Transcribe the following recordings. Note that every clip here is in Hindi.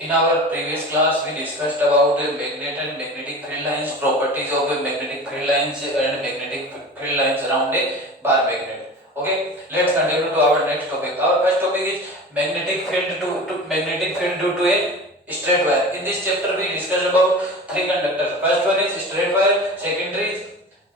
In our previous class, we discussed about magnet and magnetic field lines, properties of magnetic field lines and magnetic field lines around a bar magnet. Okay, let's continue to our next topic. Our first topic is magnetic field magnetic field due to a straight wire. In this chapter, we discussed about three conductors. First one is straight wire, secondary is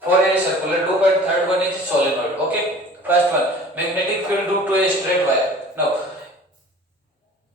for a circular loop, and third one is solenoid. Okay, first one, magnetic field due to a straight wire. Now,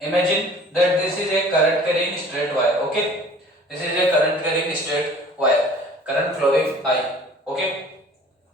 imagine that this is a current carrying straight wire. Okay, this is a current carrying straight wire, current flowing I. Okay,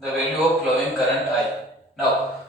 the value of flowing current I. Now,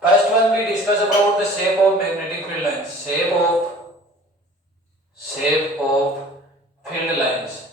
first one we discuss about the shape of magnetic field lines. Shape of field lines.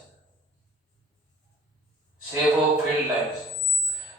Shape of field lines.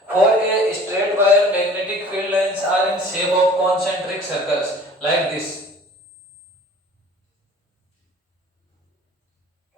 For a straight wire, magnetic field lines are in shape of concentric circles like this.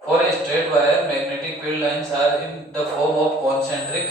For a straight wire, magnetic field lines are in the form of concentric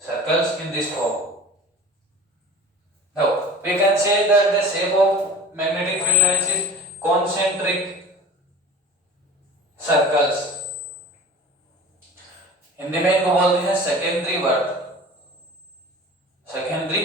circles in this form. Now, we can say that the shape of magnetic field lines is concentric circles. Hindi में इनको बोलते हैं सेकेंडरी वर्त. सेकेंडरी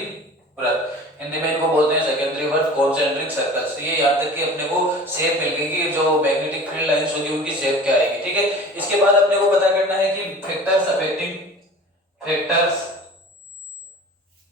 वर्त हिंदी में इनको बोलते हैं सेकेंडरी वर्त, कॉन्सेंट्रिक सर्कल्स. ये याद तक कि अपने को शेप मिल गई कि जो मैग्नेटिक फील्ड लाइंस होगी उनकी शेप क्या आएगी. ठीक है, इसके बाद अपने को पता करना है कि factors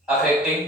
affecting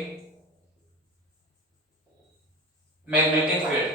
magnetic field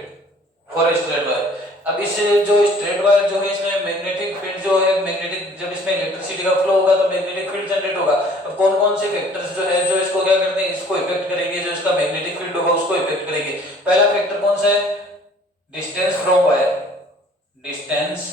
for straight wire. अब इस जो स्ट्रेट वायर जो है इसमें मैग्नेटिक फील्ड जो है, मैग्नेटिक जब इसमें इलेक्ट्रिसिटी का फ्लो होगा तो मैग्नेटिक फील्ड जनरेट होगा. अब कौन कौन से फैक्टर्स जो है जो इसको क्या करते हैं, इसको इफेक्ट करेंगे, जो इसका मैग्नेटिक फील्ड होगा उसको इफेक्ट करेंगे. पहला फैक्टर कौन सा है? Distance from wire. Distance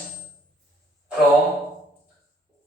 from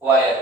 wire.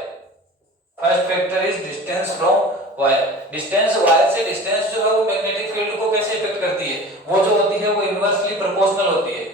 First factor is distance from wire. Distance wire से डिस्टेंस जो है वो मैग्नेटिक फील्ड को कैसे इफेक्ट करती है? वो जो होती है वो इनवर्सली प्रोपोर्शनल होती है.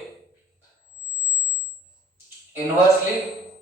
इनवर्सली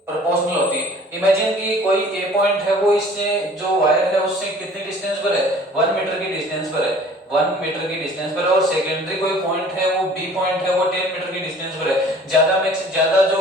प्रोपोर्शनल होती है. इमेजिन कि कोई ए पॉइंट है वो इससे जो वायर है उससे कितनी डिस्टेंस पर है? 1 मीटर की डिस्टेंस पर है. 1 मीटर की डिस्टेंस पर है. और सेकेंडरी कोई पॉइंट है वो बी पॉइंट है वो 10 मीटर की डिस्टेंस पर है. ज्यादा जो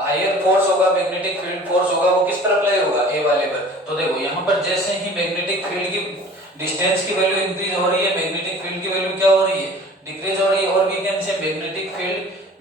हायर फोर्स होगा, मैग्नेटिक फील्ड फोर्स होगा, वो किस पर अप्लाई होगा? ए वाले पर. तो देखो यहाँ पर जैसे ही मैग्नेटिक फील्ड की डिस्टेंस की वैल्यू इंक्रीज हो रही है, मैग्नेटिक फील्ड की वैल्यू क्या हो रही है? डिक्रीज हो रही है. और we can say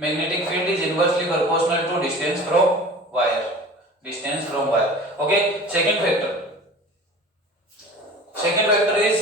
magnetic field is inversely proportional to distance from wire. Distance from wire. Okay, second factor is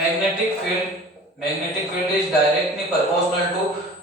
magnetic field is directly proportional to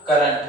current.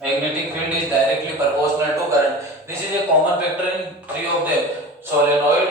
Magnetic field is directly proportional to current. This is a common factor in three of them: solenoid,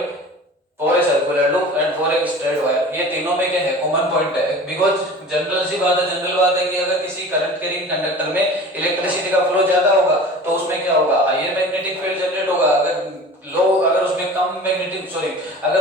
for a circular loop and for a straight wire. ये तीनों में क्या है? कॉमन पॉइंट है. बिकॉज जनरल बात है कि अगर किसी करंट कैरिंग कंडक्टर में इलेक्ट्रिसिटी का फ्लो ज्यादा होगा तो उसमें क्या होगा? हायर मैग्नेटिक फील्ड जनरेट होगा. अगर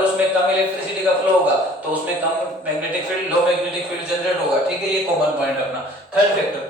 उसमें कम इलेक्ट्रिसिटी का फ्लो होगा तो उसमें कम magnetic field, low magnetic field generate होगा. ठीक है, ये कॉमन पॉइंट अपना. Third factor,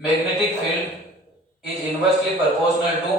magnetic field is inversely proportional to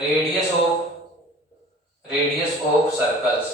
radius of circles.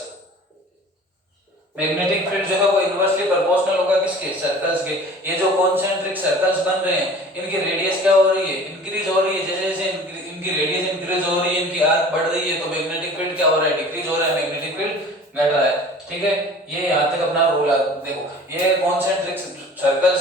Magnetic field जो है वो इनवर्सली प्रोपोर्शनल होगा किसके? सर्कल्स के. ये जो कॉन्सेंट्रिक सर्कल्स बन रहे हैं इनकी रेडियस क्या हो रही है? इंक्रीज हो रही है. जैसे जैसे इनकी रेडियस इंक्रीज हो रही है, इनकी आर्क बढ़ रही है, तो मैग्नेटिक फील्ड क्या हो रहा है? डिक्रीज हो रहा है. मैग्नेटिक फील्ड घट रहा है. ठीक है, ये यहाँ तक अपना रूल है. देखो ये कॉन्सेंट्रिक सर्कल्स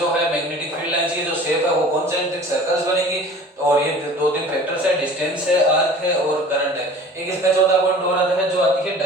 जो है मैग्नेटिक फील्ड लाइंस की जो शेप है वो कॉन्सेंट्रिक सर्कल्स बनेगी. और ये दो तीन फैक्टर्स है, डिस्टेंस है, आर्क है और करंट है. एक इसमें चौथा पॉइंट और आता है जो आती है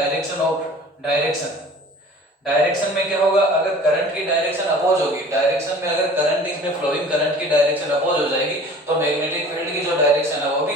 डायरेक्शन में क्या होगा? अगर करंट की डायरेक्शन अपोज होगी, डायरेक्शन में अगर करंट इसमें फ्लोइंग करंट की डायरेक्शन अपोज हो जाएगी तो मैग्नेटिक फील्ड की जो डायरेक्शन है वो भी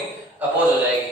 अपोज हो जाएगी.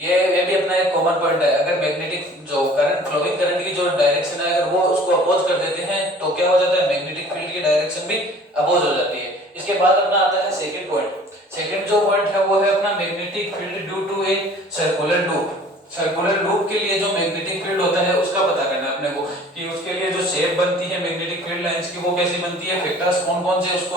ये भी अपना एक कॉमन पॉइंट है. अगर मैग्नेटिक जो करंट फ्लोइंग करंट की जो डायरेक्शन है अगर वो उसको अपोज कर देते हैं तो क्या हो जाता है? मैग्नेटिक फील्ड की डायरेक्शन भी अपोज हो जाती है. इसके बाद अपना आता है सेकंड पॉइंट. सेकंड जो पॉइंट है वो है अपना magnetic field due to a circular loop. Circular loop के लिए जो मैग्नेटिक फील्ड होता है उसका पता करना है अपने को कि उसके लिए जो शेप बनती है मैग्नेटिक फील्ड लाइंस की वो कैसी बनती है, फैक्टर्स कौन कौन से उसको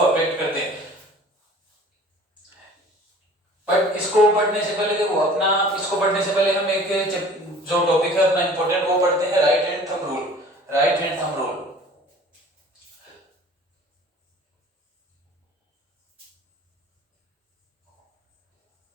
अफेक्ट करते हैं. बट इसको पढ़ने से पहले देखो हम एक जो टॉपिक है अपना इंपॉर्टेंट वो पढ़ते हैं, right hand thumb rule.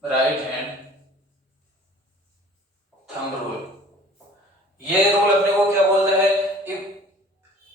Right hand thumb rule. ये रूल अपने को क्या बोलता है,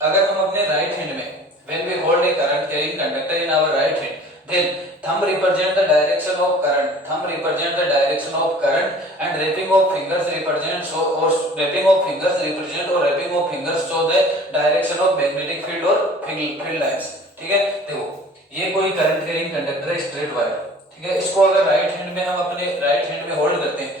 अगर हम अपने राइट हैंड में when we hold a current carrying conductor in our right hand, then thumb represent the direction of current, thumb represent the direction of current, and wrapping of fingers represent so or wrapping of fingers represent or wrapping of fingers show the direction of magnetic field or field lines। ठीक है, देखो ये कोई करंट कैरिंग कंडक्टर है, स्ट्रेट वायर, ठीक है, इसको अगर राइट हैंड में हम अपने राइट हैंड में होल्ड करते हैं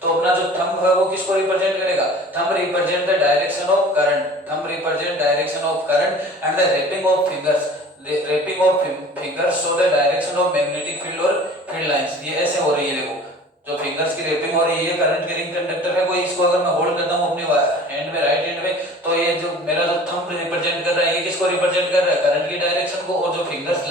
तो अपना जो थंब है वो किसको रिप्रेजेंट करेगा, thumb represent the direction of current, thumb represent direction of current, and the wrapping of fingers, wrapping of fingers show the direction of magnetic field और फील्ड लाइंस। ये ऐसे हो रही है, देखो जो फिंगर्स की रैपिंग हो रही है, ये करंट कैरिंग कंडक्टर है कोई, इसको अगर मैं होल्ड करता हूं अपने हैंड में, राइट हैंड में, तो ये जो मेरा जो थंब रिप्रेजेंट कर रहा है, ये किसको रिप्रेजेंट कर रहा है, करंट की डायरेक्शन को, और जो फिंगर्स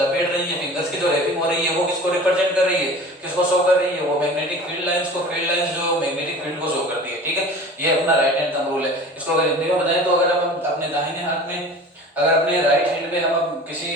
लपेट रही है, फिंगर्स की जो रैपिंग हो रही है वो किसको रिप्रेजेंट कर रही है, किसको शो कर रही है, वो मैग्नेटिक फील्ड लाइंस को, फील्ड लाइंस जो मैग्नेटिक फील्ड को शो करती है। ठीक है, ये अपना राइट हैंड थंब रूल है। इसको अगर हिंदी में बताएं तो अगर हम अपने दाहिने हाथ में, अगर अपने राइट हैंड में हम किसी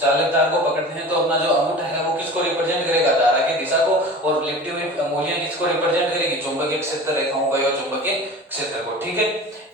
चालक तार को पकड़ते हैं तो अपना जो अंगूठा है वो किसको रिप्रेजेंट करेगा, धारा की दिशा को, और लिपटी हुई अंगुलियां किसको रिप्रेजेंट करेगी, चुंबकीय क्षेत्र रेखाओं को या चुंबकीय क्षेत्र को। ठीक है,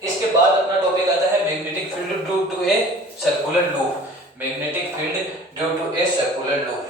इसके बाद अपना टॉपिक आता है magnetic field due to a circular loop, magnetic field due to a circular loop.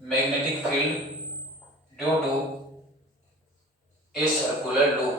Magnetic field due to a circular loop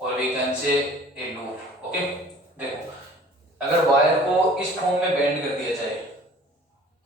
और we can say a loop. Okay, देखो अगर वायर को इस फॉर्म में बेंड कर दिया जाए,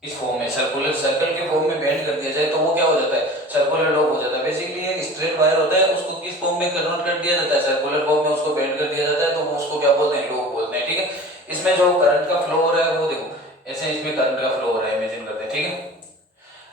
इस फॉर्म में सर्कुलर सर्कल के फॉर्म में बेंड कर दिया जाए तो वो क्या हो जाता है, सर्कुलर लूप हो जाता है। बेसिकली एक स्ट्रेट वायर होता है, उसको किस फॉर्म में कन्वर्ट कर दिया जाता है, सर्कुलर फॉर्म में उसको बेंड कर दिया जाता है, तो वो उसको क्या बोलते हैं, लूप बोलते हैं। ठीक है, इसमें जो करंट का फ्लो हो रहा है वो देखो ऐसे इसमें करंट का फ्लो हो रहा है, इमेजिन करते हैं। ठीक है,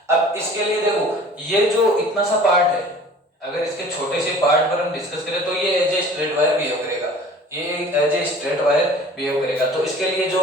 अब इसके लिए देखो ये जो इतना सा पार्ट है, अगर इसके छोटे से पार्ट पर हम डिस्कस करें तो ये as a straight wire behave करेगा, ये as a straight wire behave करेगा। तो इसके लिए जो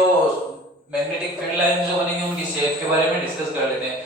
मैग्नेटिक फील्ड लाइन जो बनेगी उनकी शेप के बारे में डिस्कस कर लेते हैं।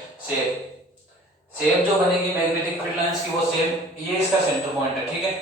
शेप जो बनेगी मैग्नेटिक फील्ड लाइंस की, वो शेप ये इसका सेंटर पॉइंट है। ठीक है,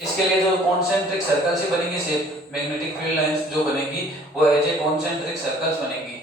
इसके लिए जो कॉन्सेंट्रिक सर्कल से बनेगी शेप, मैग्नेटिक फील्ड लाइंस जो बनेगी वो एज ए कॉन्सेंट्रिक सर्कल्स बनेगी।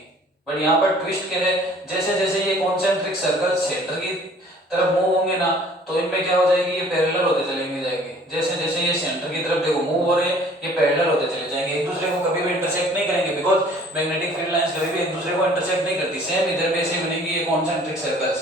बट यहाँ पर ट्विस्ट क्या है, जैसे जैसे ये कॉन्सेंट्रिक सर्कल सेंटर की तरफ मूव होंगे ना तो इनमें क्या हो जाएगी, ये पैरेलल होते चलेंगे जाएंगे। जैसे जैसे ये सेंटर की तरफ देखो मूव हो रहे हैं, ये पैरेलल होते चले जाएंगे, एक दूसरे को कभी भी इंटरसेक्ट नहीं करेंगे, बिकॉज मैग्नेटिक फील्ड लाइंस कभी भी एक दूसरे को इंटरसेक्ट नहीं करती। सेम इधर भी ऐसे बनेंगी ये कॉन्सेंट्रिक सर्कल्स।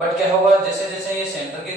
बट क्या होगा, जैसे जैसे ये सेंटर की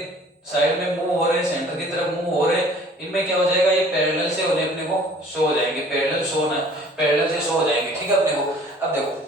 साइड में मूव हो रहे हैं, सेंटर की तरफ मूव हो रहे हैं, इनमें क्या हो जाएगा, ये पैरेलल से होने अपने को शो हो जाएंगे, पैरेलल शो ना पैरेलल से शो हो जाएंगे। ठीक है अपने को, अब देखो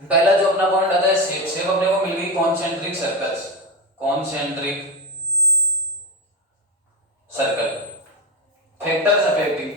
पहला जो अपना पॉइंट आता है शेप, शेप अपने को मिल गई concentric circles, concentric circle. Factors affecting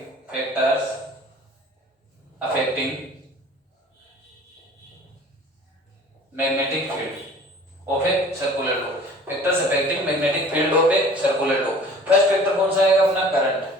magnetic field of a circular loop, factors affecting magnetic field of a circular loop. First factor कौन सा आएगा अपना, करंट।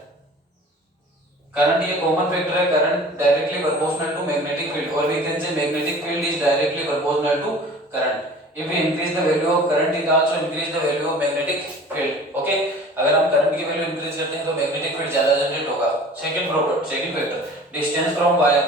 करंट ये कॉमन फैक्टर है, current directly proportional to magnetic field, और we can say magnetic field is directly proportional to current. If we increase the value of current it also increase the value of magnetic field. Okay, अगर हम करंट की वैल्यू इंक्रीज करते हैं तो मैग्नेटिक फील्ड ज्यादा जनरेट होगा। Second factor distance from wire,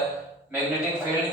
magnetic field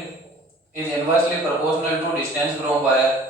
is inversely proportional to distance from wire.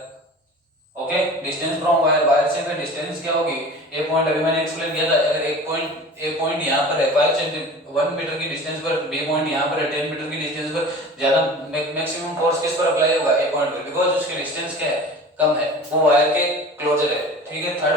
Okay, distance from wire, wire से फिर डिस्टेंस क्या होगी, ए पॉइंट अभी मैंने एक्सप्लेन किया था, अगर एक पॉइंट यहाँ पर है 5 सेंटीमीटर 1 मीटर की डिस्टेंस पर, बी पॉइंट यहाँ पर है 10 मीटर की डिस्टेंस पर, ज्यादा मैक्सिमम फोर्स किस पर अप्लाई होगा, ए पॉइंट पर, बिकॉज उसकी डिस्टेंस क्या है, कम है, वो वायर के क्लोजर है। ठीक है, थर्ड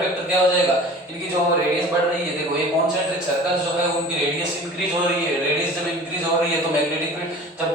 फैक्टर क्या हो जाएगा, इनकी जो रेडियस बढ़ रही है, देखो ये कॉन्सेंट्रिक सर्कल जो है उनकी रेडियस इंक्रीज हो रही है, रेडियस जब इंक्रीज हो रही है तो मैग्नेटिक फील्ड, जब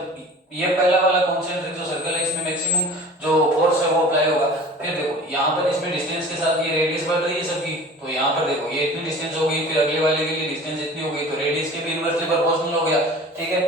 ये पहला वाला कॉन्सेंट्रिक जो सर्कल है इसमें मैक्सिमम जो फोर्स है वो अप्लाई होगा। फिर देखो यहाँ पर इसमें डिस्टेंस के साथ ये रेडियस बढ़ रही है सबकी, तो यहाँ पर देखो ये इतनी डिस्टेंस हो गई, फिर अगले वाले के लिए डिस्टेंस इतनी हो गई, तो रेडियस के भी इनवर्सली प्रोपोर्शनल हो गया। ठीक है,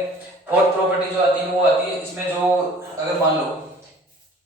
फोर्थ प्रॉपर्टी जो आती है वो आती है इसमें, जो अगर मान लो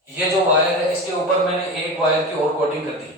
ये जो वायर है इसके ऊपर मैंने एक वायर की और कोटिंग कर दी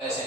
ऐसे।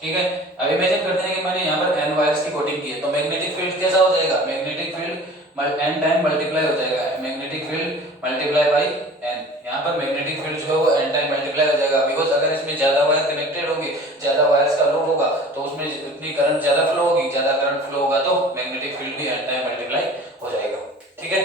ठीक है, अब इमेजिन करते हैं कि मैंने यहाँ पर n वायर्स की कोटिंग की है, तो मैग्नेटिक फील्ड कैसा हो जाएगा, magnetic field n time multiply हो जाएगा, magnetic field multiply by n। यहाँ पर मैग्नेटिक फील्ड जो है वो n टाइम मल्टीप्लाई हो जाएगा, बिकॉज अगर इसमें ज्यादा वायर कनेक्टेड होंगे, ज्यादा वायर्स का लूप होगा तो उसमें इतनी करंट ज्यादा फ्लो होगी, ज्यादा करंट फ्लो होगा तो मैग्नेटिक भी एन टाइम मल्टीप्लाई हो जाएगा। ठीक है,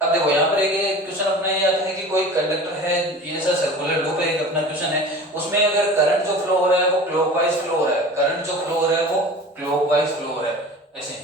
अब देखो यहाँ पर एक क्वेश्चन अपना ये आता है कि कोई कंडक्टर है, ये ऐसा सर्कुलर लूप है, एक अपना क्वेश्चन है, उसमें अगर करंट जो फ्लो हो रहा है वो क्लॉकवाइज फ्लो हो रहा है, करंट जो फ्लो हो रहा है वो क्लॉकवाइज फ्लो हो रहा है ऐसे,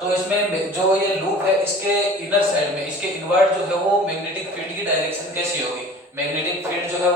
तो इसमें जो ये लूप है इसके इनर साइड में, इसके इनवर्ट जो है वो मैग्नेटिक फील्ड की डायरेक्शन कैसी होगी, मैग्नेटिक फील्ड जो है,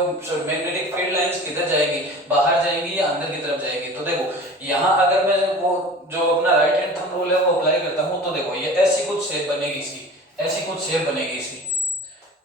मैग्नेटिक फील्ड लाइंस किधर जाएंगी, बाहर जाएंगी या अंदर की तरफ जाएंगी। तो देखो यहाँ अगर मैं वो जो अपना राइट हैंड थंब रूल है वो अप्लाई करता हूँ, तो देखो ये ऐसी कुछ शेप बनेगी इसकी, ऐसी कुछ शेप बनेगी इसकी,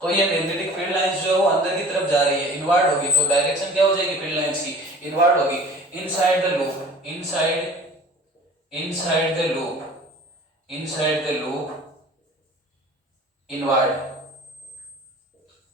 तो ये मैग्नेटिक फील्ड लाइंस जो है वो अंदर की तरफ जा रही है, इनवर्ड होगी, तो डायरेक्शन क्या हो जाएगी फील्ड लाइंस की, इनवर्ड होगी, inside the loop, inside the loop, inside the loop inward,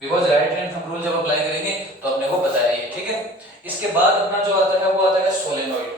because right hand thumb rule जब अप्लाई करेंगे तो अपने को पता है ये। ठीक है, इसके बाद अपना जो आता है वो आता है सोलेनोइड।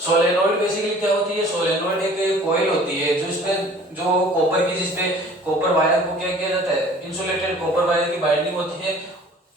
सोलेनोइड बेसिकली क्या होती है, सोलेनोइड एक कॉइल होती है जो इसपे जो कॉपर की, जिसपे कॉपर वायर को क्या किया जाता है, इंसुलेटेड कॉपर वायर की बाइंडिंग होती है।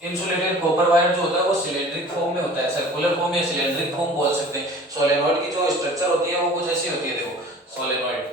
इंसुलेटेड कॉपर वायर जो होता है वो सिलेंड्रिक फॉर्म में होता है, सर्कुलर फॉर्म या सिलेंड्रिक फॉर्म बोल सकते हैं। सोलेनोइड की जो स्ट्रक्चर होती है वो कुछ ऐसी होती है, देखो सोलेनोइड,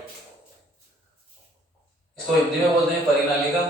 इसको हिंदी में बोलते हैं परिनालिका।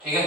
ठीक है,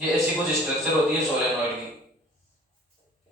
ये ऐसी कुछ स्ट्रक्चर होती है सोलेनोइड की,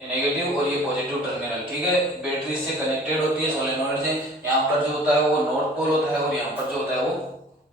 ये नेगेटिव और ये पॉजिटिव टर्मिनल। ठीक है, बैटरी से कनेक्टेड होती है सोलेनोइड से, यहाँ पर जो होता है वो नॉर्थ पोल होता है और यहाँ पर जो होता है वो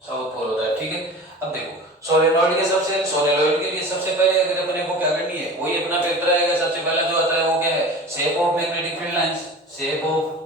साउथ पोल होता है। ठीक है, अब देखो सोलेनोइड के सबसे, सोलेनोइड के लिए सबसे पहले अगर अपने को क्या करनी है, वही अपना फैक्टर आएगा, सबसे पहला जो आता है वो क्या है, shape of magnetic field lines, shape of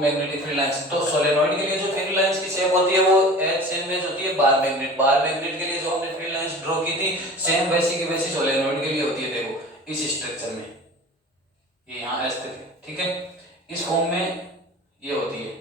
magnetic field lines. तो सोलेनोइड के लिए जो फील्ड लाइंस की शेप होती है वो एच सेम में होती है बार मैग्नेट, बार मैग्नेट के लिए जो हमने फील्ड लाइंस ड्रॉ की थी सेम वैसी की वैसी सोलेनोइड के लिए होती है, देखो इस स्ट्रक्चर में, ये यहाँ एस तक है। ठीक है, इस फॉर्म में ये होती है,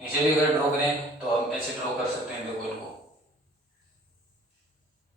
नीचे भी अगर ड्रॉ करें तो हम ऐसे ड्रॉ कर सकते हैं, देखो इनको।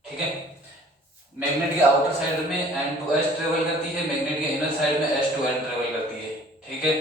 ठीक है, मैग्नेट के आउटर साइड में एन टू एस ट्रेवल करती है, मैग्नेट के इनर साइड में एस टू एन ट्रेवल करती है। ठीक है,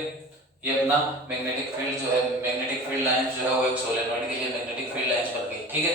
ये अपना मैग्नेटिक फील्ड जो है, मैग्नेटिक फील्ड लाइंस जो है वो एक सोलेनोइड के लिए मैग्नेटिक फील्ड लाइंस बन गई। ठीक है,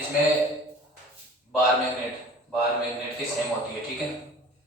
इसमें बार मैग्नेट की सेम होती है। ठीक है,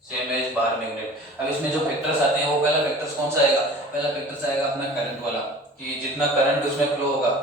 सेम एज बार मैग्नेट। अब इसमें जो फैक्टर्स आते हैं वो पहला फैक्टर्स कौन सा आएगा, पहला फैक्टर्स आएगा अपना करंट वाला, कि जितना करंट उसमें फ्लो होगा,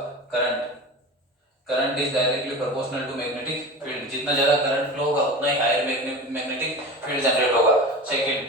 current is directly proportional to magnetic field, जितना ज्यादा करंट फ्लो होगा उतना ही हायर मैग्नेटिक फील्ड जनरेट होगा। Second,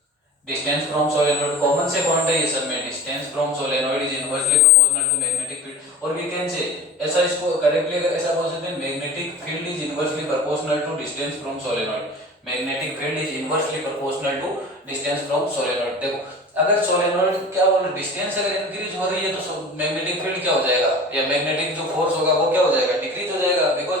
distance from solenoid, common से पॉइंट है ये सब में, distance from solenoid is inversely proportional to magnetic field, और वी कैन से ऐसा, इसको करेक्टली अगर ऐसा बोल सकते हैं, magnetic field is inversely proportional to distance from solenoid, magnetic field is inversely proportional to distance from solenoid. देखो अगर सोलेनोइड क्या बोल रहे, डिस्टेंस अगर इंक्रीज हो रही है तो मैग्नेटिक फील्ड क्या हो जाएगा, या मैग्नेटिक जो फोर्स होगा वो क्या हो जाएगा, डिक्रीज हो जाएगा, बिकॉज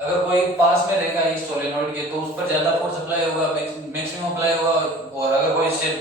अगर कोई पास में रहेगा इस सोलेनोइड के तो उस पर ज्यादा फोर्स अप्लाई होगा, मैक्सिमम अप्लाई होगा, और अगर कोई इससे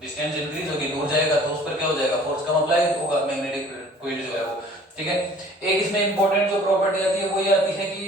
डिस्टेंस इंक्रीज होगी, दूर जाएगा तो उस पर क्या हो जाएगा, फोर्स कम अप्लाई होगा, मैग्नेटिक फील्ड जो है वो। ठीक है, एक इसमें इंपॉर्टेंट जो प्रॉपर्टी आती है वो ये आती है कि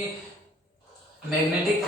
magnetic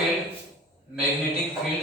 field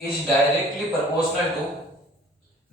is directly proportional to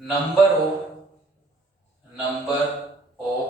number of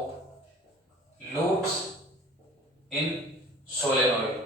loops in solenoid.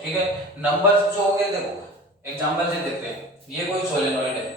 ठीक है, नंबर जो हो गए, देखो एग्जांपल से देखते हैं, ये कोई सोलेनोइड है,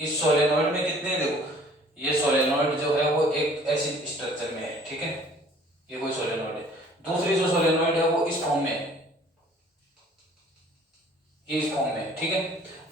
इस सोलेनोइड में कितने, देखो ये सोलेनोइड जो है वो एक ऐसी स्ट्रक्चर में है। ठीक है, ये कोई सोलेनोइड है, दूसरी जो सोलेनोइड है वो इस फॉर्म में है, इस फॉर्म में। ठीक है,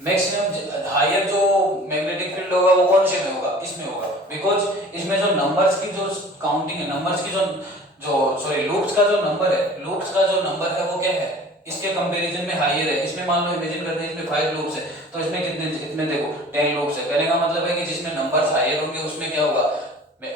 मैक्सिमम हायर जो मैग्नेटिक फील्ड होगा वो कौन से में होगा, इसमें होगा, बिकॉज इसमें जो नंबर्स की जो काउंटिंग है, नंबर्स की जो सॉरी लूप्स का जो नंबर है, लूप्स का जो नंबर है वो क्या है, इसके कंपैरिजन में हायर है। इसमें मान लो इमेजिन करते हैं इसमें 5 लूप्स है, तो इसमें कितने, इसमें देखो 10 लूप्स है, कहने का मतलब है कि जिसमें नंबर्स हायर होंगे उसमें क्या होगा,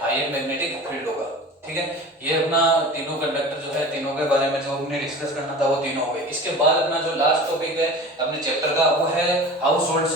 हायर मैग्नेटिक फील्ड होगा। ठीक है, ये अपना तीनों कंडक्टर जो है, तीनों के बारे में जो हमने डिस्कस करना था वो तीनों हो गए। इसके बाद अपना जो लास्ट टॉपिक है अपने चैप्टर का वो है हाउस होल्ड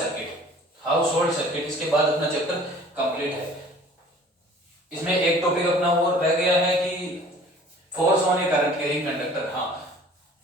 सर्किट। इसके बाद अपना चैप्टर कंप्लीट है। इसमें एक टॉपिक अपना वो रह गया है कि force on a current carrying conductor. हाँ,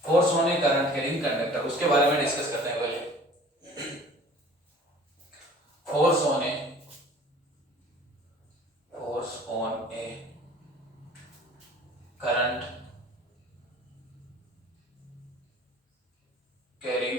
force on a current carrying conductor, उसके बारे में डिस्कस करते हैं पहले। Force on a current carrying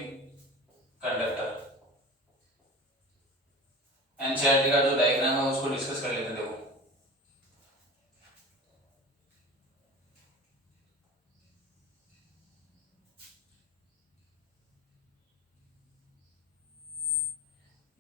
conductor. NCERT का जो डायग्राम है उसको डिस्कस कर लेते हैं। देखो,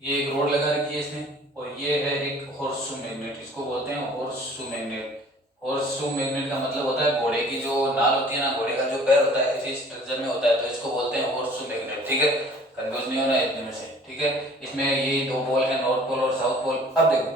ये एक रोड लगा रखी है इसमें, और ये है एक हॉर्सशू मैग्नेट, इसको बोलते हैं हॉर्सशू मैग्नेट। हॉर्सशू मैग्नेट का मतलब होता है घोड़े की जो नाल होती है ना, घोड़े का जो पैर होता है इसी स्ट्रक्चर में होता है, तो इसको बोलते हैं हॉर्सशू मैग्नेट। ठीक है, कंफ्यूज नहीं होना इतने में से। ठीक है, इसमें ये दो पोल है, नॉर्थ पोल और साउथ पोल। अब देखो,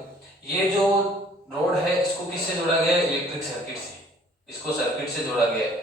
ये जो रोड है इसको किससे जोड़ा गया है? इलेक्ट्रिक सर्किट से, इसको सर्किट से जोड़ा गया है।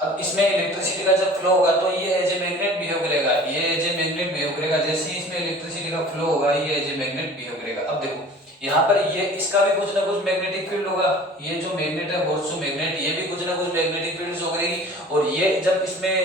अब इसमें इलेक्ट्रिसिटी का जब फ्लो होगा तो ये एज ए मैग्नेट बिहेव करेगा, ये एज ए मैग्नेट बिहेव करेगा। जैसे ही इसमें इलेक्ट्रिसिटी का फ्लो होगा ये एज ए मैग्नेट बिहेव करेगा। अब देखो यहाँ पर ये इसका भी कुछ ना कुछ मैग्नेटिक फील्ड होगा, ये जो मैग्नेट है हॉर्सशू मैग्नेट, ये भी कुछ ना कुछ मैग्नेटिक फील्ड शो करेगी। और ये जब इसमें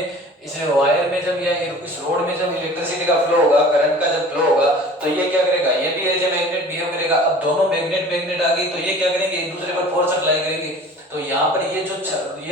इस वायर में जब या इस रोड में जब इलेक्ट्रिसिटी का फ्लो होगा, करंट का जब फ्लो होगा, तो ये क्या करेगा? ये भी एज ए मैग्नेट बिहेव करेगा। अब दोनों मैग्नेट मैग्नेट आ गई तो ये क्या करेंगे? एक दूसरे पर फोर्स अप्लाई करेंगे। तो यहाँ पर ये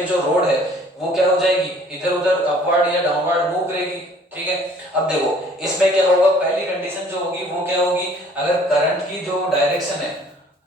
जो रोड है वो क्या हो जाएगी? इधर उधर अपवर्ड या डाउनवर्ड मूव करेगी। ठीक है, अब देखो इसमें क्या होगा? पहली कंडीशन जो होगी वो क्या होगी? अगर करंट की जो डायरेक्शन है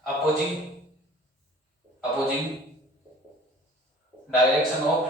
अपोजिंग डायरेक्शन ऑफ,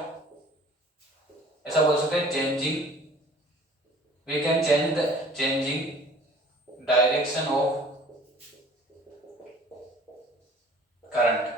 ऐसा बोल सकते हैं changing, we can change the changing direction of current.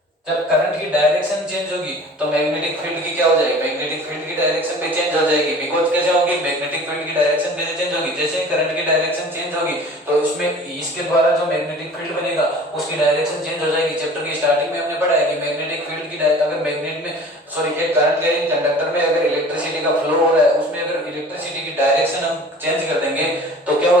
जब करंट की डायरेक्शन चेंज होगी तो मैग्नेटिक फील्ड की क्या हो जाएगी? मैग्नेटिक फील्ड की डायरेक्शन भी चेंज हो जाएगी। बिकॉज कैसे होगी? मैग्नेटिक फील्ड की डायरेक्शन कैसे चेंज होगी? जैसे करंट की डायरेक्शन चेंज होगी तो इसमें इसके द्वारा जो मैग्नेटिक फील्ड बनेगा उसकी डायरेक्शन चेंज हो जाएगी। चैप्टर की स्टार्टिंग में हमने पढ़ा है कि मैग्नेटिक फील्ड की अगर मैग्नेट में एक करंट कैरिंग कंडक्टर में अगर इलेक्ट्रिसिटी का फ्लो हो रहा है, उसमें अगर इलेक्ट्रिसिटी की डायरेक्शन हम चेंज कर देंगे तो क्या हो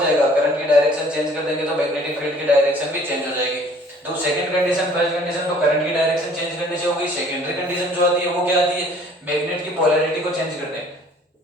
जाएगा? करंट की डायरेक्शन चेंज कर देंगे तो मैग्नेटिक फील्ड की डायरेक्शन भी चेंज हो जाएगी। तो सेकंड कंडीशन, फर्स्ट कंडीशन तो करंट की डायरेक्शन चेंज करने से हो गई। सेकेंडरी कंडीशन जो आती है वो क्या आती है? मैग्नेट की पोलैरिटी को चेंज करते हैं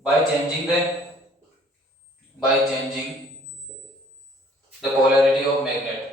by changing the polarity of magnet,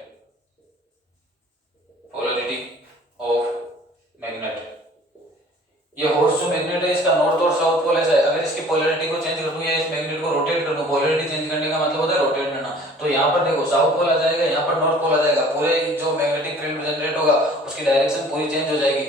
ये हॉर्सशू मैग्नेट है, इसका नॉर्थ और साउथ पोल ऐसा है। अगर इसकी पोलैरिटी को चेंज कर दूं या इस मैग्नेट को रोटेट कर दूं, पोलैरिटी चेंज करने का मतलब होता है रोटेट करना, तो यहाँ पर देखो साउथ पोल आ जाएगा, यहाँ पर नॉर्थ पोल आ जाएगा। पूरे जो मैग्नेटिक फील्ड जनरेट होगा उसकी डायरेक्शन पूरी चेंज हो जाएगी,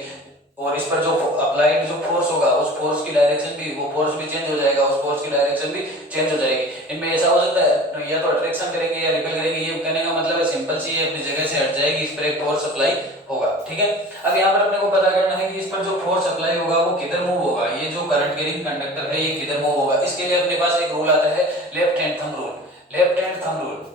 और इस पर जो अप्लाइड जो फोर्स होगा उस फोर्स की डायरेक्शन भी, वो फोर्स भी चेंज हो जाएगा, उस फोर्स की डायरेक्शन भी चेंज हो जाएगी। इनमें ऐसा हो सकता है या तो अट्रैक्शन करेंगे या रिपेल करेंगे, ये कहने का मतलब है सिंपल सी, ये अपनी जगह से हट जाएगी, इस पर एक फोर्स अप्लाई होगा। ठीक है, अब यहाँ पर अपने को पता करना है कि इस पर जो फोर्स अप्लाई होगा वो किधर मूव होगा, ये जो करंट कैरिंग कंडक्टर है ये किधर मूव होगा। इसके लिए अपने पास एक रूल आता है left hand thumb rule. Left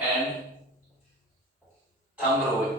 hand thumb rule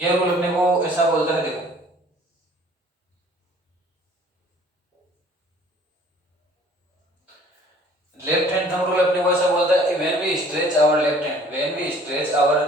ये रूल अपने को ऐसा बोलता है, देखो लेफ्ट हैंड थंब रूल अपने को ऐसा बोलता है when we stretch our left hand, when we stretch our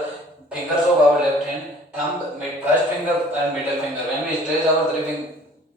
fingers of our left hand, thumb, first finger and middle finger, when we stretch our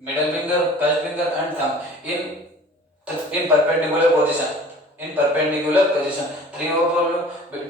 middle finger, first finger and thumb in perpendicular position, three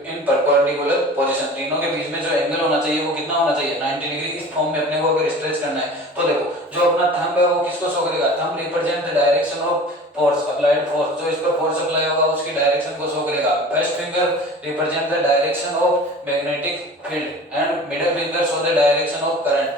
in perpendicular position, तीनों के बीच में जो एंगल होना चाहिए वो कितना होना चाहिए? 90 डिग्री। इस फॉर्म में अपने को अगर स्ट्रेच करना है तो देखो जो अपना थंब है वो किसको शो करेगा? Thumb represent the direction of force, applied force, जो इस पर फोर्स अप्लाई होगा उसकी डायरेक्शन को शो करेगा। First finger represent the direction of magnetic field and middle finger show the direction of current,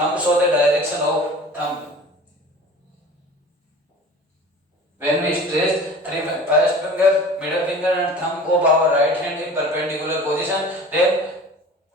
thumb show the direction of thumb. When we stretch first finger, middle finger and thumb of our right hand in perpendicular position, then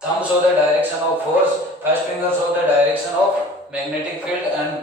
thumb show the direction of force, first finger show the direction of magnetic field and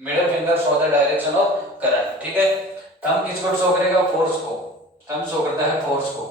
middle finger show the direction of current. ठीक है, थंब किसको शो करेगा? फोर्स को। थंब शो करता है फोर्स को।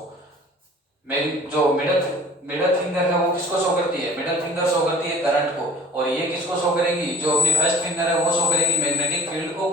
जो मिडिल फिंगर है वो किसको शो करती है? मिडिल फिंगर शो करती है करंट को, और ये किसको शो करेगी? जो अपनी फर्स्ट फिंगर है वो शो करेगी मैग्नेटिक फील्ड को,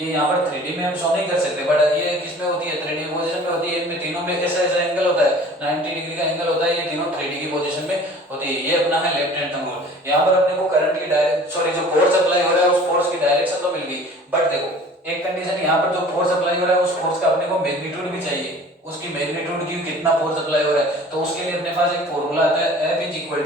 ये यहाँ पर 3D में हम शो नहीं कर सकते, बट ये किसमें होती है, 3D पोजीशन में होती है। इनमें तीनों में ऐसा ऐसा एंगल होता है, 90 डिग्री का एंगल होता है, ये तीनों 3D की पोजीशन में होती है। ये अपना है लेफ्ट हैंड थंब रूल। यहाँ पर अपने को करंट की डायरेक्ट सॉरी जो फोर्स अप्लाई हो रहा है उस फोर्स की डायरेक्शन तो मिल गई, बट देखो एक कंडीशन, यहाँ पर जो फोर्स अप्लाई हो रहा है उस फोर्स का अपने को मैग्नीट्यूड भी चाहिए, उसकी मैग्नीट्यूड की कितना फोर्स अप्लाई हो रहा है। तो उसके लिए अपने पास एक फॉर्मूला आता है, F is equal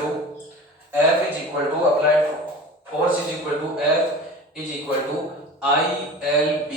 to applied force is equal to F is equal to ILB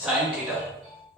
sin theta.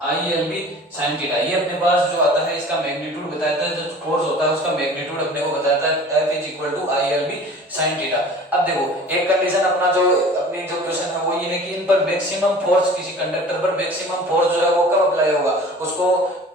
ILB sin theta ये अपने पास जो आता है इसका मैग्नीट्यूड बताता है, जो फोर्स होता है उसका मैग्नीट्यूड अपने को बताता है F is equal to ILB sin theta. अब देखो एक कंडीशन अपना जो अपनी जो क्वेश्चन है वो ये है कि इन पर मैक्सिमम फोर्स, किसी कंडक्टर पर मैक्सिमम फोर्स जो है वो कब अप्लाई होगा, उसको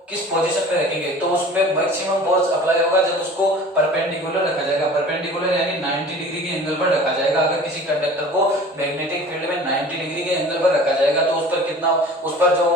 किस पोजीशन पे रखेंगे। तो उसमें मैक्सिमम फोर्स अप्लाई होगा जब उसको परपेंडिकुलर रखा जाएगा, परपेंडिकुलर यानी 90 डिग्री के एंगल पर रखा जाएगा। अगर किसी कंडक्टर को मैग्नेटिक फील्ड में 90 डिग्री के एंगल पर रखा जाएगा तो उस पर कितना, उस पर जो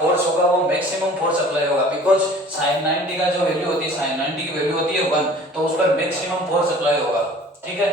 फोर्स होगा वो मैक्सिमम फोर्स अप्लाई होगा, बिकॉज sin 90 का जो वैल्यू होती है, sin 90 की वैल्यू होती है 1, तो उस पर मैक्सिमम फोर्स अप्लाई होगा। ठीक है,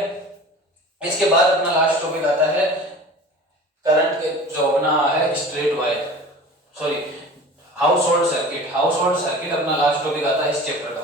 इसके बाद अपना लास्ट टॉपिक आता है करंट के जो अपना है straight wire, sorry household circuit. Household circuit अपना लास्ट टॉपिक आता है इस चैप्टर का,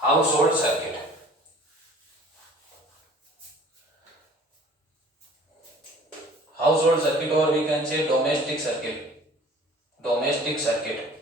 household circuit. Household circuit और we can say domestic circuit. Domestic circuit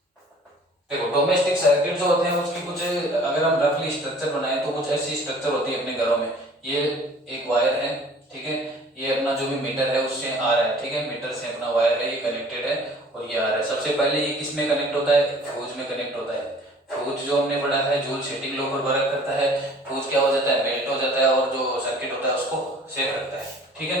देखो डोमेस्टिक सर्किट जो होते हैं उसकी कुछ अगर हम रफली स्ट्रक्चर बनाए तो कुछ ऐसी स्ट्रक्चर होती है अपने घरों में। ये एक वायर है, ठीक है, ये अपना जो भी मीटर है उससे आ रहा है, ठीक है, मीटर से अपना वायर है, ये कनेक्टेड है और ये आ रहा है। सबसे पहले ये किस में कनेक्ट होता है, फ्यूज में कनेक्ट होता है। फ्यूज जो हमने पढ़ा है जूल सेटिंग लॉ पर वर्क करता है। फ्यूज क्या हो जाता है, मेल्ट हो जाता है और जो सर्किट होता है उसको सेव रखता है। ठीक है,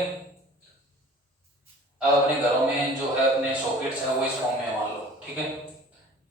अब अपने घरों में जो है अपने सॉकेट्स है वो इस फॉर्म में मान लो, ठीक है,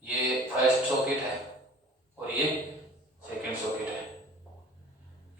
ये फर्स्ट सॉकेट है और ये सेकंड सॉकेट है।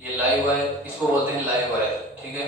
ये लाइव वायर, इसको बोलते हैं लाइव वायर, ठीक है,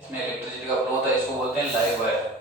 इसमें इलेक्ट्रिसिटी का फ्लो होता है, इसको बोलते हैं लाइव वायर।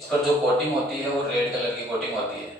इस पर जो कोटिंग होती है वो रेड कलर की कोटिंग होती है,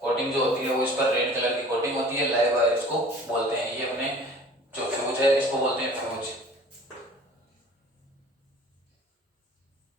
कोटिंग जो होती है वो इस पर रेड कलर की कोटिंग होती है, लाइव वायर इसको बोलते हैं। ये अपने जो फ्यूज है इसको बोलते हैं फ्यूज।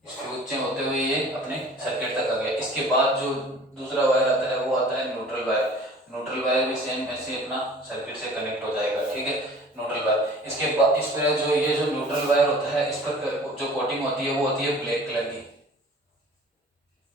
इस फ्यूज से होते हुए ये अपने सर्किट तक आ गया। इसके बाद जो दूसरा वायर आता है वो आता है न्यूट्रल वायर। न्यूट्रल वायर भी सेम ऐसे अपना सर्किट से कनेक्ट हो जाएगा, ठीक है, न्यूट्रल वायर। इसके बाद इस पर जो ये जो न्यूट्रल वायर होता है इस पर जो कोटिंग होती है वो होती है ब्लैक कलर की,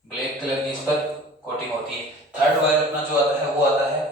ब्लैक कलर की इस पर कोटिंग होती है। थर्ड वायर अपना जो आता है वो आता है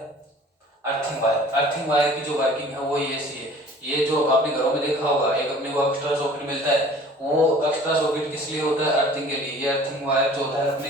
अर्थिंग वायर। अर्थिंग वायर की जो वर्किंग है वो ये सी है, ये जो आपने घरों में देखा होगा एक अपने को एक्स्ट्रा सॉकेट मिलता है, वो एक्स्ट्रा सॉकेट किस लिए होता है, अर्थिंग के लिए। ये अर्थिंग वायर जो होता है अपने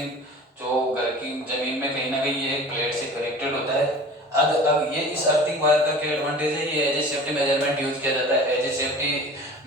जो घर की जमीन में कहीं ना कहीं ये एक प्लेट से कनेक्टेड होता है। अब ये इस अर्थिंग वायर का क्या एडवांटेज है, ये as a safety measurement use किया जाता है, एज ए सेफ्टी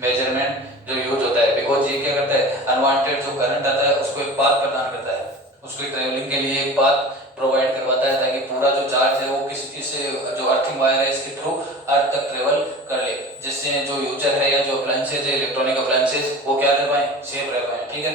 मेजरमेंट जो यूज होता है, बिकॉज ये क्या करता है अनवांटेड जो करंट आता है उसको एक पाथ प्रदान करता है, उसके ट्रेवलिंग के लिए एक पाथ प्रोवाइड करवाता है ताकि पूरा जो चार्ज है वो किस इस जो अर्थिंग वायर है इसके थ्रू अर्थ तक ट्रेवल कर ले, जिससे जो यूजर है या जो अप्लायंसेज है इलेक्ट्रॉनिक अप्लायंसेज वो क्या रह पाए, सेफ रह पाए। ठीक है,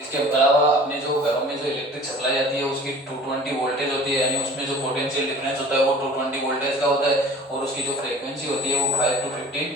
इसके अलावा अपने जो घरों में जो इलेक्ट्रिक सप्लाई आती है उसकी 220 वोल्टेज होती है, यानी उसमें जो पोटेंशियल डिफरेंस होता है वो 220 वोल्टेज का होता है और उसकी जो फ्रीक्वेंसी होती है वो 5 to 15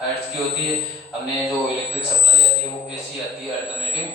हर्ट्ज की होती है। हमने जो इलेक्ट्रिक सप्लाई आती है वो एसी आती है, अल्टरनेटिव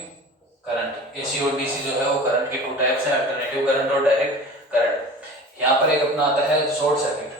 करंट। एसी और डीसी जो है वो करंट के टू टाइप्स हैं, अल्टरनेटिव करंट और डायरेक्ट करंट। यहाँ पर एक अपना आता है short circuit.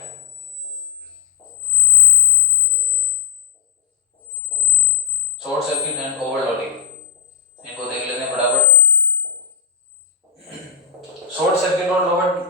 Short circuit and overloading, इनको देख लेते हैं फटाफट। शॉर्ट सर्किट और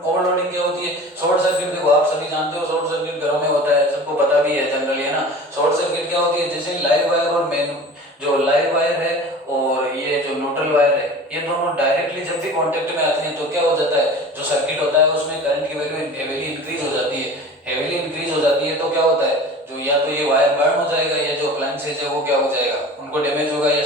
ओवरलोडिंग क्या होती है। शॉर्ट सर्किट देखो आप सभी जानते हो, शॉर्ट सर्किट घरों में होता है, सबको पता भी है जनरली, है ना। शॉर्ट सर्किट क्या होती है, जैसे लाइव वायर और मेन जो लाइव वायर है और ये जो न्यूट्रल वायर है ये दोनों डायरेक्टली जब भी कांटेक्ट में आते हैं तो क्या हो जाता है, जो सर्किट होता है उसमें करंट की वैल्यू हेवीली इंक्रीज हो जाती है। हेवीली इंक्रीज हो जाती है तो क्या होता है, जो या तो ये वायर बर्न हो जाएगा या जो अप्लायंसेज है वो क्या हो जाएगा, उनको डैमेज होगा या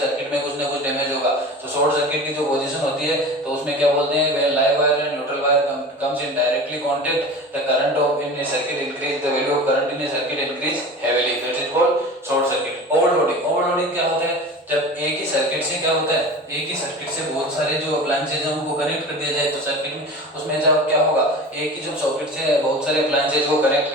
सर्किट में कुछ ना कुछ डैमेज होगा। तो शॉर्ट सर्किट की जो पोजीशन होती है तो उसमें क्या बोलते हैं, when live wire and neutral wire comes in directly contact, the current of in a circuit increase, the value of current in a circuit increase heavily, that is called short circuit। Overloading, overloading क्या होता है, जब एक ही सर्किट से क्या होता है, एक ही ही सर्किट से बहुत सारे जो अप्लायंसेज हैं उनको कनेक्ट कर दिया जाए तो सर्किट में उसमें जब क्या होगा, एक ही जो सॉकेट से बहुत सारे अप्लायंसेज को कनेक्ट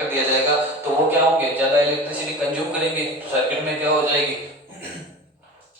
कर दिया जाएगा तो वो क्या होंगे, ज्यादा इलेक्ट्रिसिटी कंज्यूम करेंगे, तो सर्किट में क्या हो जाएगी,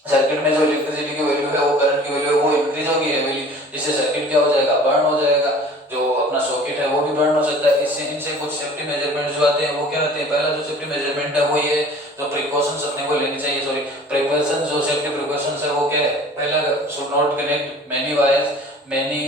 सर्किट में जो इलेक्ट्रिसिटी की वैल्यू है वो करंट की वैल्यू है वो इंक्रीज होगी हेवीली, जिससे सर्किट क्या हो जाएगा, बर्न हो जाएगा, जो अपना सॉकेट है वो भी बर्न हो सकता है। इससे इनसे कुछ सेफ्टी मेजरमेंट जो आते हैं वो क्या होते हैं, पहला जो सेफ्टी मेजरमेंट है वो ये जो प्रिकॉशंस अपने को लेनी चाहिए, सॉरी प्रिकॉशन, जो सेफ्टी प्रिकॉशंस है वो क्या है, पहला should not connect many wires many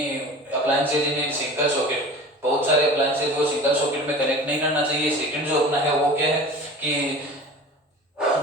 appliances in single socket, बहुत सारे अप्लायंसेज वो सिंगल सॉकेट में कनेक्ट नहीं करना चाहिए। सेकंड जो अपना है वो क्या है कि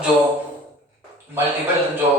जो मल्टीपल जो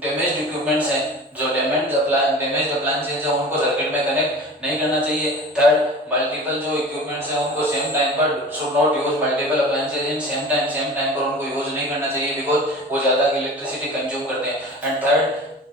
डैमेज्ड इक्विपमेंट्स हैं, जो डैमेज्ड अप्लायंसेज हैं उनको सर्किट में कनेक्ट नहीं करना चाहिए। थर्ड, मल्टीपल जो इक्विपमेंट्स हैं उनको सेम टाइम पर should not use multiple appliances in same time पर उनको यूज नहीं करना चाहिए बिकॉज वो ज़्यादा इलेक्ट्रिसिटी कंज्यूम करते हैं। And third,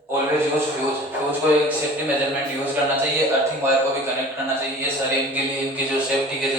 always use fuse को एक सेफ्टी मेजरमेंट यूज करना चाहिए, अर्थिंग वायर को भी कनेक्ट करना चाहिए। ये सारे इनके लिए इनकी जो सेफ्टी के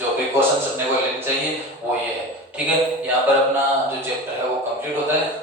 जो प्रिकॉशंस अपने को लेनी चाहिए वो ये है। ठीक है, यहाँ पर अपना जो चैप्टर है वो कंप्लीट होता है।